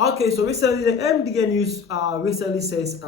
Okay, so recently the MDN news recently says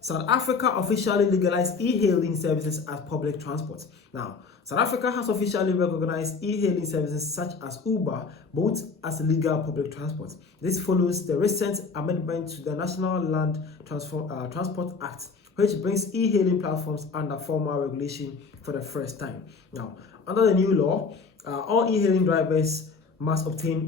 South Africa officially legalized e-hailing services as public transport. Now, South Africa has officially recognized e-hailing services such as Uber, both as legal public transport. This follows the recent amendment to the National Land Transport Act, which brings e-hailing platforms under formal regulation for the first time. Now, under the new law, all e-hailing drivers must obtain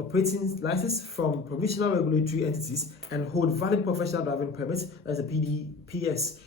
operating license from provisional regulatory entities and hold valid professional driving permits as a PDPS.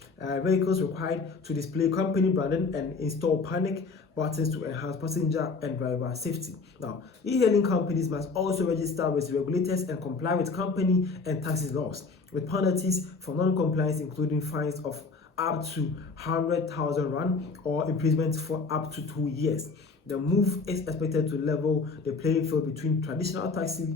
Vehicles required to display company branding and install panic buttons to enhance passenger and driver safety. Now, e-hailing companies must also register with regulators and comply with company and taxi laws, with penalties for non-compliance including fines of up to 100,000 rand or imprisonment for up to 2 years. The move is expected to level the playing field between traditional taxi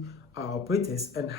operators and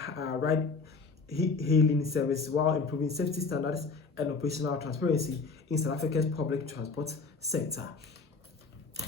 ride-hailing services while improving safety standards and operational transparency in South Africa's public transport sector.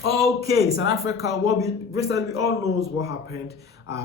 Okay, South Africa, what we recently all knows what happened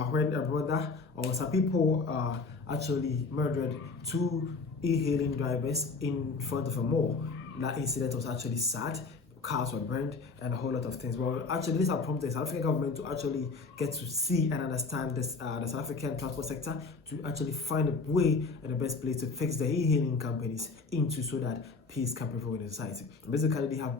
when a brother or some people actually murdered two e-hailing drivers in front of a mall. That incident was actually sad. Cars were burned and a whole lot of things. Well, actually, this has prompted the South African government to actually get to see and understand this, the South African transport sector, to actually find a way and the best place to fix the e-hailing companies into, so that peace can prevail in the society. Basically, they have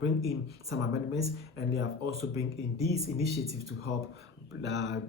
bring in some amendments and they have also bring in these initiatives to help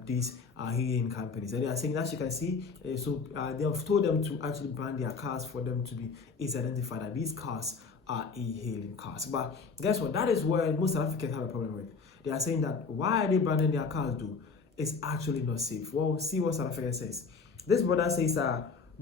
these e-hailing companies. And they are saying, as you can see, they have told them to actually brand their cars for them to be easily identified that these cars are e-hailing cars. But guess what? That is where most South Africans have a problem with. They are saying that why are they branding their cars though? It's actually not safe. Well, see what South Africa says. This brother says,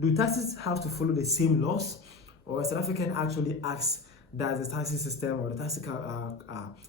do taxis have to follow the same laws? Or South African actually asks, does the taxi system or the taxi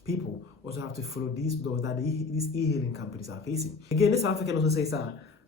people also have to follow these laws that these e-hailing companies are facing? Again, this South African also says,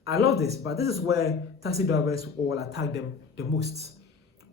I love this, but this is where taxi drivers will attack them the most.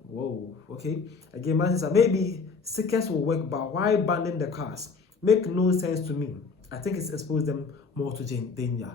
Whoa, okay. Again, man says maybe stickers will work, but why banning the cars? Make no sense to me. I think it's exposed them more to danger.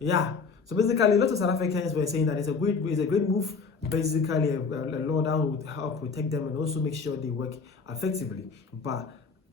Yeah. So basically, a lot of South Africans were saying that it's a great move. Basically, a law that would help protect them and also make sure they work effectively. But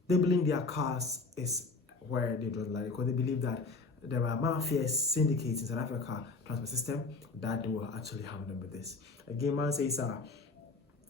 labeling their cars is where they don't like it, because they believe that there are mafia syndicates in South Africa transport system that will actually harm them with this. Again, man says,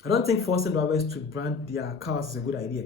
I don't think forcing drivers to brand their cars is a good idea.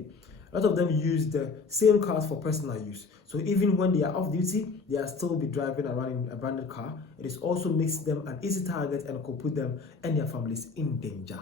A lot of them use the same cars for personal use. So even when they are off duty, they are still be driving around in a branded car. It also makes them an easy target and could put them and their families in danger.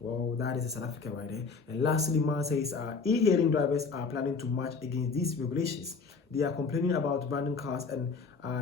Well, that is a South Africa right there. And lastly, man says e-hailing drivers are planning to march against these regulations. They are complaining about branding cars and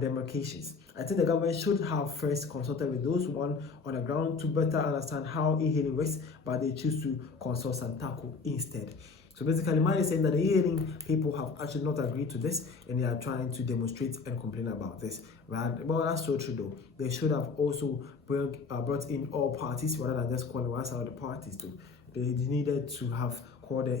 demarcations. I think the government should have first consulted with those on the ground to better understand how e-hailing works, but they choose to consult Santaco instead. So basically, man is saying that the e-hailing people have actually not agreed to this, and they are trying to demonstrate and complain about this. Right? Well, that's so true though. They should have also brought in all parties rather than just calling one side of the parties though. They needed to have called the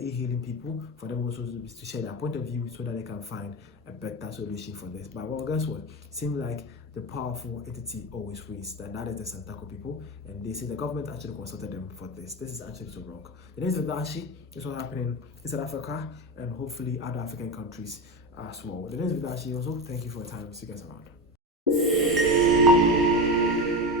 e-hailing people for them also to share their point of view so that they can find a better solution for this. But well, guess what? Seems like the powerful entity always wins. That is the Santaco people, and they say the government actually consulted them for this. This is actually so wrong. The next video actually is what's happening in South Africa and hopefully other African countries as well. The next video actually also, thank you for your time. See you guys around.